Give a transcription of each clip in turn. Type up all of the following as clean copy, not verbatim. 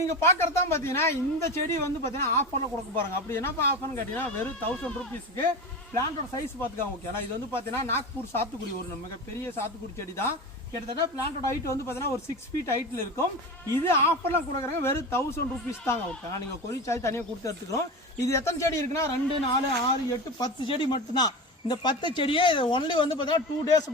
நீங்க பாக்குறதா பாத்தீங்கன்னா இந்த செடி வந்து பாத்தீங்கன்னா ஆஃபர்ல கொடுக்க போறாங்க. அப்படி என்னப்பா ஆஃபர்னு கேட்டீங்கன்னா வெறும் 1000 ரூபீஸ்க்கு பிளான்டோட சைஸ் பாத்துக்காங்க. ஓகேனா இது வந்து பாத்தீங்கன்னா நாக்பூர் சாத்துக்குடி ஒரு மிகப்பெரிய சாத்துக்குடி செடி தான். கிட்டத்தட்ட பிளான்டோட ஹைட் வந்து பாத்தீங்கன்னா ஒரு 6 ஃபீட் ஹைட்ல இருக்கும். இது ஆஃபர்ல கொடுக்குறாங்க வெறும் 1000 ரூபீஸ் தாங்க. ஓகேனா நீங்க கொரி சார்ஜ் தனியாக கொடுத்து எடுத்துக்கிறோம். இது எத்தனை செடி இருக்குன்னா 2, 4, 6, 8, 10 செடி மட்டும்தான். இந்த 10 செடியே இது ஒன்லி வந்து பார்த்தீங்கன்னா 2 days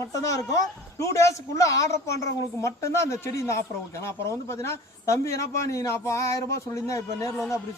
மட்டும் தான் இருக்கும். 2 daysக்குள்ள ஆர்டர் பண்ணுறவங்களுக்கு மட்டும்தான் அந்த செடி இந்த ஆஃபர். ஓகேனா அப்புறம் வந்து பார்த்தீங்கன்னா தம்பி என்னப்பா நீ நான் அப்போ 1000 ரூபாய் சொல்லியிருந்தேன் இப்போ நேரில் வந்து அப்படி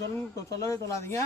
சொல்லவே சொல்லாதீங்க.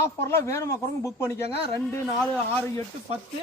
ஆஃபரில் வேணுமா குறைங்க புக் பண்ணிக்கோங்க. 2, 4, 6, 8,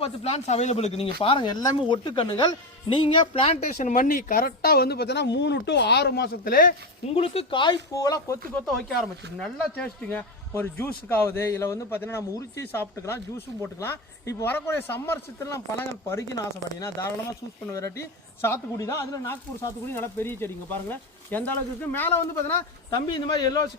10 பிளான்ஸ் அவைலபிள் இருக்குது. நீங்கள் பாருங்கள் எல்லாமே ஒட்டுக்கண்ணுகள். நீங்கள் பிளான்டேஷன் பண்ணி கரெக்டாக வந்து பார்த்தீங்கன்னா 3 to 6 மாதத்துலேயே உங்களுக்கு காய் பூவெல்லாம் கொத்து வைக்க ஆரம்பிச்சிருக்கு. நல்லா டேஸ்ட்டுங்க. ஒரு ஜூஸுக்காவது இல்லை வந்து பார்த்தீங்கன்னா நம்ம உரிச்சி சாப்பிட்டுக்கலாம், ஜூஸும் போட்டுக்கலாம். இப்போ வரக்கூடிய சம்மர் சீசன்லாம் பழங்கள் பறிக்கணும்னு ஆசைப்பட்டீங்கன்னா தாராளமாக சூஸ் பண்ண வெரைட்டி சாத்துக்குடி தான். அதில் நாக்பூர் சாத்துக்குடி நல்லா பெரிய செடிங்க பாருங்கள் எந்த அளவுக்கு இருக்குது. மேலே வந்து பார்த்தீங்கன்னா தம்பி இந்த மாதிரி எல்லோஸ்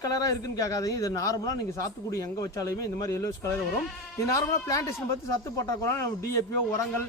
கலராக இருக்குன்னு கேட்காதீங்க. இது நார்மலாக நீங்கள் சாத்துக்குடி எங்கே வச்சாலுமே இந்த மாதிரி எல்லோஸ் கலர் வரும். இது நார்மலாக பிளான்டேஷன் பார்த்து சத்து போட்டால் கூட நம்ம டிஏபியோ உரங்கள்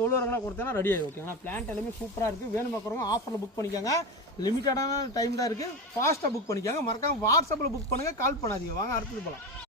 தொழு உரங்களாக கொடுத்தோன்னா ரெடி ஆகிடும். ஓகேங்களா பிளான்ட் எல்லாமே சூப்பராக இருக்குது. வேணும் பார்க்குறவங்க ஆஃபரில் புக் பண்ணிக்கோங்க. லிமிட்டடான டைம் தான் இருக்குது. ஃபாஸ்ட்டாக புக் பண்ணிக்கோங்க. மறக்காம வாட்ஸ்அப்பில் புக் பண்ணுங்கள், கால் பண்ணாதீங்க. வாங்க அடுத்தது போகலாம்.